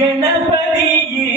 ഗണപതിയേ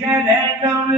ശരണം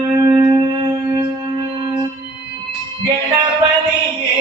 ഗണപതിയേ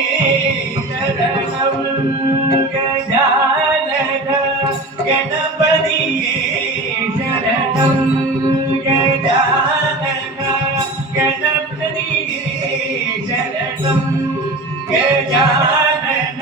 ശരണം ഗജാനന ഗണപതിയേ ശരണം ഗജാനന ഗണപതിയേ ശരണം ഗജാനന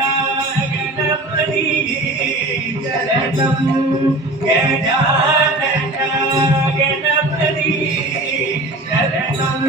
ഗണപതിയേ ശരണം ഗജാനന ഗണപതിയേ ശരണം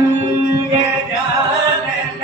ഗജാനന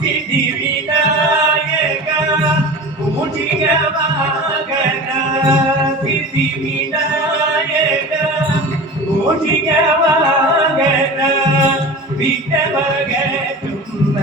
സിദ്ധിവിനായക പൂജികവാഗന സിദ്ധിവിനായക പൂജികവാഗന വിഘ്നമകറ്റുന്ന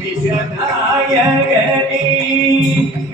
വിശ്വനായകനേ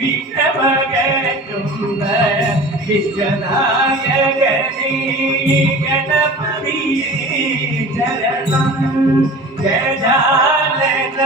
വിഘ്നമകറ്റുന്ന വിശ്വനായകനേ ഗണപതിയേ ശരണം ഗജാനന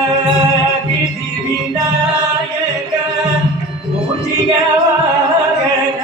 സിദ്ധിവിനായക പൂജികവാഗന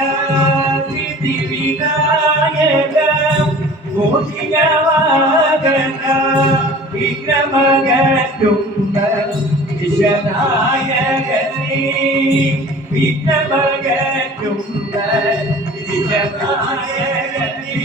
സിദ്ധിവിനായക പൂജികവാഗന വിഘ്നമകറ്റുന്ന വിശ്വനായകനേ വിഘ്നമകറ്റുന്ന വിശ്വനായകനേ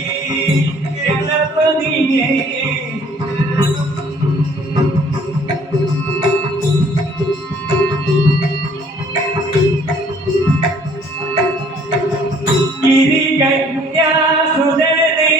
ഗണപതിയേ ഗിരികന്യാസുതനേ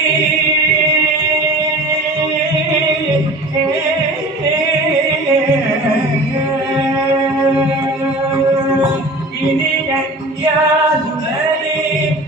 ഗിരികന്യാസുതനേ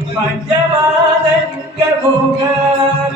പഞ്ചവാദംഗഭോഗ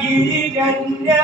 ഗിരികന്യാസുതനേ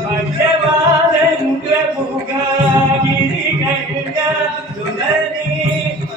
പഞ്ചവാദംഗഭോഗ ഗിരികന്യാസുതനേ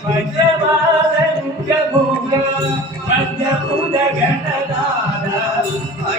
പഞ്ചവാദംഗഭോഗ പഞ്ചഭൂതഗണനാഥ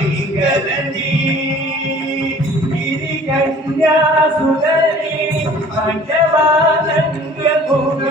ഐങ്കരനീ ഗിരികന്യാസുതനേ പഞ്ചവാദംഗഭോഗ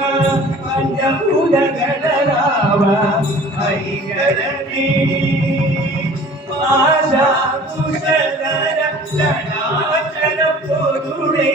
പഞ്ചഭൂതഗണനാഥ ഐങ്കരനീ ആശാകുശലര ചരാചര പൊരുളേ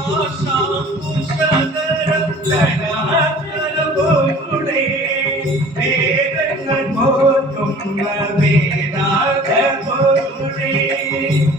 ആശാകുശലര ചരാചര പൊരുളേ വേദങ്ങൾ പോറ്റുന്ന വേദാഗ പൊരുളേ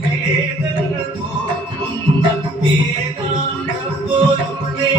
വേദങ്ങൾ പോറ്റുന്ന വേദാഗ പൊരുളേ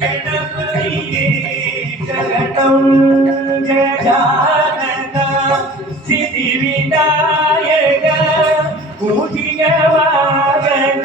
ഗണപതിയേ ശരണം ഗജാനന സിദ്ധിവിനായക പൂജികവാഗന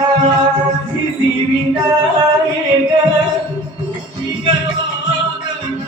സിദ്ധിവിനായക പൂജികവാഗന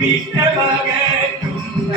വിഘ്നമകറ്റുന്ന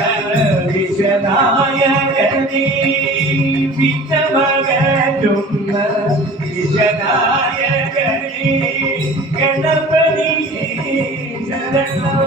വിശ്വനായകനേ വിഘ്നമകറ്റുന്ന വിശ്വനായകനേ ഗണപതിയേ ശരണം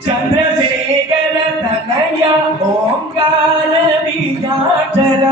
ചന്ദ്രശേഖര തനയ ഓംകാര ബീജാക്ഷര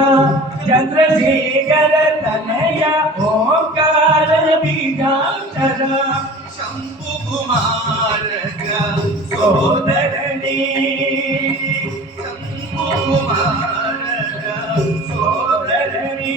ചന്ദ്രശേഖര തനയ ഓംകാര ബീജാക്ഷര ശംഭുകുമാരക സോദരനേ ശംഭുകുമാരക സോദരനേ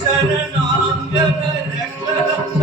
ശരണാംഗത രക്ഷക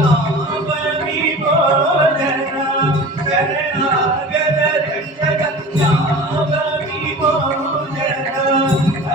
വിമോചന ശരണാഗത രക്ഷക വിമോചന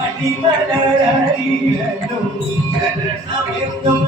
അടിമലരടികളും ശരണമെത്തും